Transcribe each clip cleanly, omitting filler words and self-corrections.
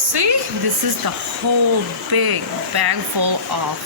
see, this is the whole big bag full of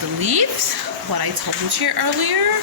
the leaves. What I told you earlier,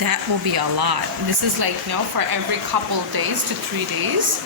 that will be a lot. This is like, you know, for every couple of days to 3 days,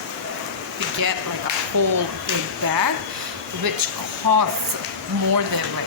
you get like a whole big bag, which costs more than like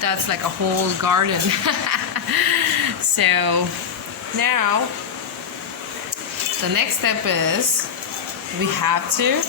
that's like a whole garden. So now the next step is we have to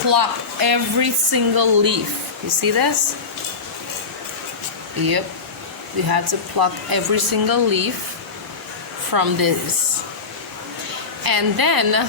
pluck every single leaf. You see this? Yep. We have to pluck every single leaf from this. And then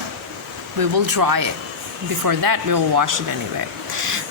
we will dry it. Before that, we will wash it anyway.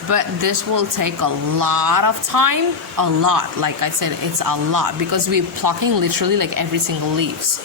But this will take a lot of time. A lot. Like I said, it's a lot. Because we're plucking literally like every single leaves.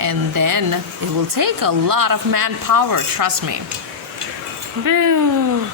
And then it will take a lot of manpower. Trust me. Woo.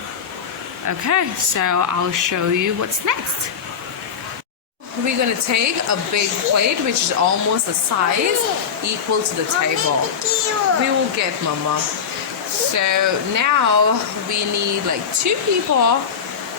Okay, so I'll show you what's next. We're gonna take a big plate, which is almost the size equal to the table. We will get, Mama. So now we need like 2 people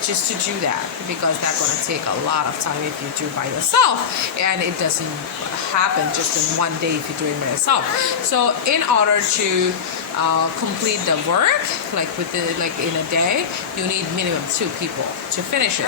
just to do that, because that's gonna take a lot of time if you do by yourself, and it doesn't happen just in one day if you do it by yourself. So in order to complete the work, like in a day, you need minimum 2 people to finish it.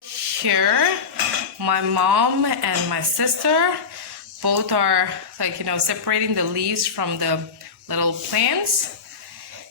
Here, my mom and my sister both are like, you know, separating the leaves from the little plants.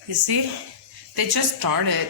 You see, they just started.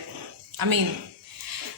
I mean,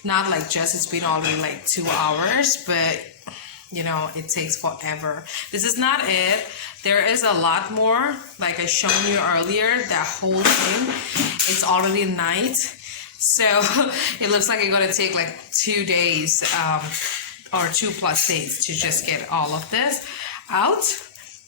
not like just, it's been already like 2 hours, but you know, it takes forever. This is not it. There is a lot more, like I shown you earlier. That whole thing, it's already night, so it looks like it's gonna take like 2 days or 2+ days to just get all of this out.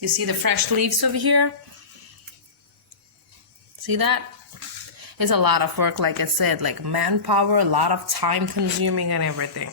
You see the fresh leaves over here? See that? It's a lot of work, like I said, like manpower, a lot of time consuming and everything.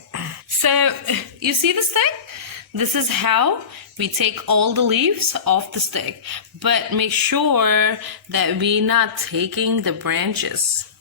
So you see the stick? This is how we take all the leaves off the stick, but make sure that we're not taking the branches.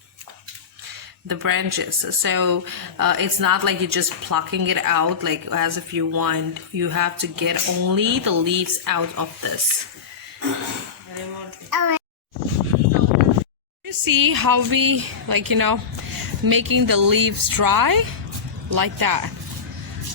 So it's not like you're just plucking it out like as if you want. You have to get only the leaves out of this. You see how we, like, you know, making the leaves dry like that.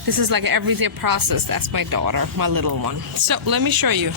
This is like an everyday process. That's my daughter, my little one. So let me show you.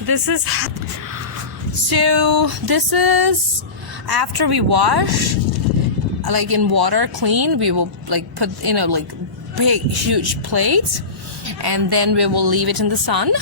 This is after we wash, like in water, clean, we will like put in a like big huge plate, and then we will leave it in the sun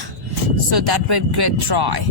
so that will get dry.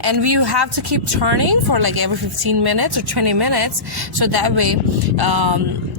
And we have to keep turning for like every 15 minutes or 20 minutes, so that way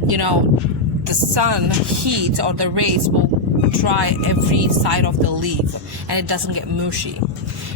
you know, the sun heat or the rays will dry every side of the leaf and it doesn't get mushy.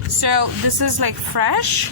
So this is like fresh.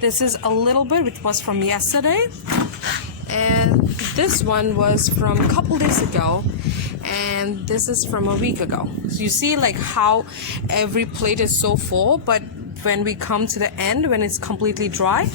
This is a little bit, which was from yesterday, and this one was from a couple days ago, and this is from a week ago. So you see like how every plate is so full, but when we come to the end, when it's completely dry,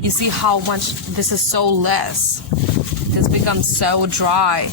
you see how much this is so less. This becomes so dry.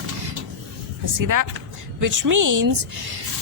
You see that? Which means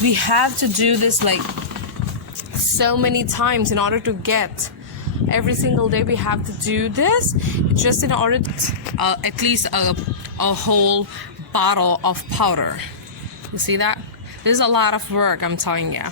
we have to do this like so many times in order to get. Every single day we have to do this just in order to at least a whole bottle of powder. You see that? This is a lot of work, I'm telling you.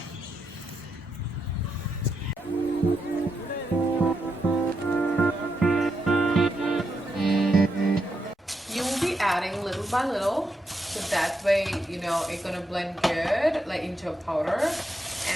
You will be adding little by little, so that way, you know, it's gonna blend good like into a powder,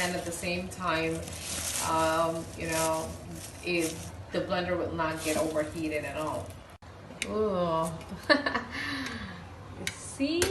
and at the same time, you know, the blender will not get overheated at all. Ooh. You see?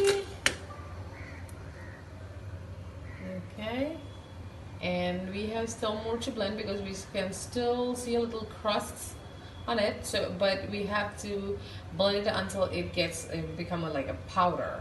Okay. And we have still more to blend because we can still see a little crusts on it. So, but we have to blend it until it become like a powder.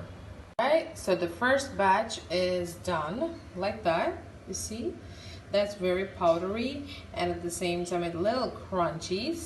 Alright, so the first batch is done like that. You see, that's very powdery and at the same time it's a little crunchy.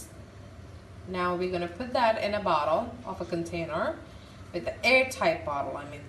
Now we're gonna put that in a bottle of a container with the airtight bottle. I mean,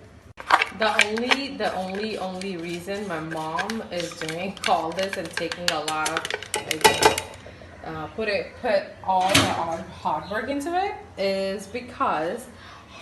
the only reason my mom is doing all this and taking a lot of put all the hard work into it is because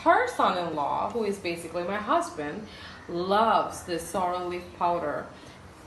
her son-in-law, who is basically my husband, loves this sorrel leaf powder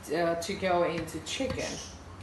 to go into chicken,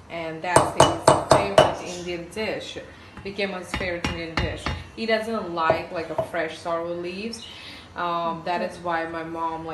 and that's his favorite Indian dish. Became his favorite Indian dish. He doesn't like a fresh sorrel leaves. That is why my mom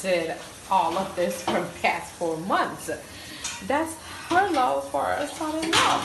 did all of this for the past 4 months. That's her love for her son-in-law.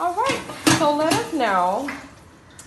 All right, so let us know.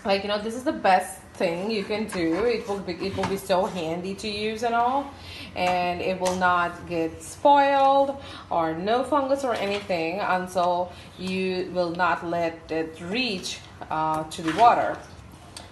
This is the best thing you can do. It will be so handy to use and all, and it will not get spoiled or no fungus or anything until you will not let it reach to the water.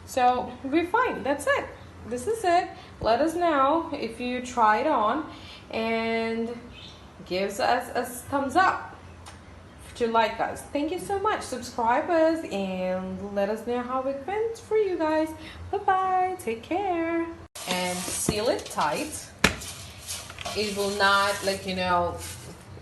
So we're fine. That's it. This is it. Let us know if you try it on and gives us a thumbs up to like us. Thank you so much. Subscribe us and let us know how it went for you guys. Bye bye. Take care. And seal it tight. It will not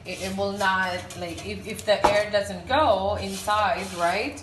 it will not if the air doesn't go inside, right?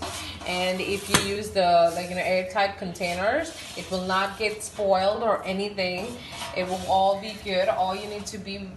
And if you use the airtight containers, it will not get spoiled or anything. It will all be good. All you need to be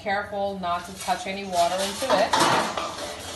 careful not to touch any water into it.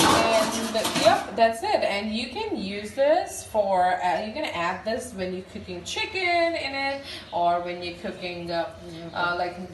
And yep, that's it. And you can use this for you can add this when you're cooking chicken in it, or when you're cooking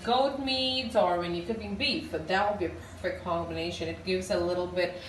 goat meat, or when you're cooking beef. But that would be a perfect combination. It gives a little bit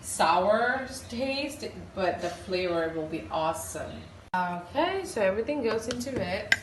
sour taste, but the flavor will be awesome. Okay, so everything goes into it,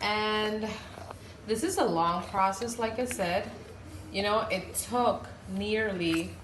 and this is a long process. Like I said, it took nearly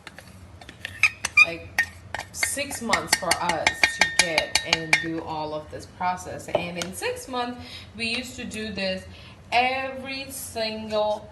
6 months for us to get and do all of this process. And in 6 months we used to do this every single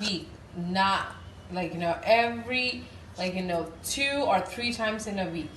week, not every 2 or 3 times in a week.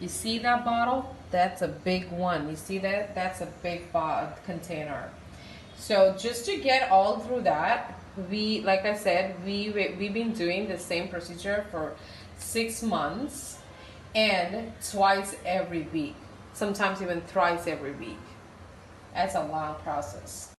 You see that bottle? That's a big one. You see that? That's a big container. So just to get all through that, like I said, we've been doing the same procedure for 6 months, and twice every week, sometimes even thrice every week. That's a long process.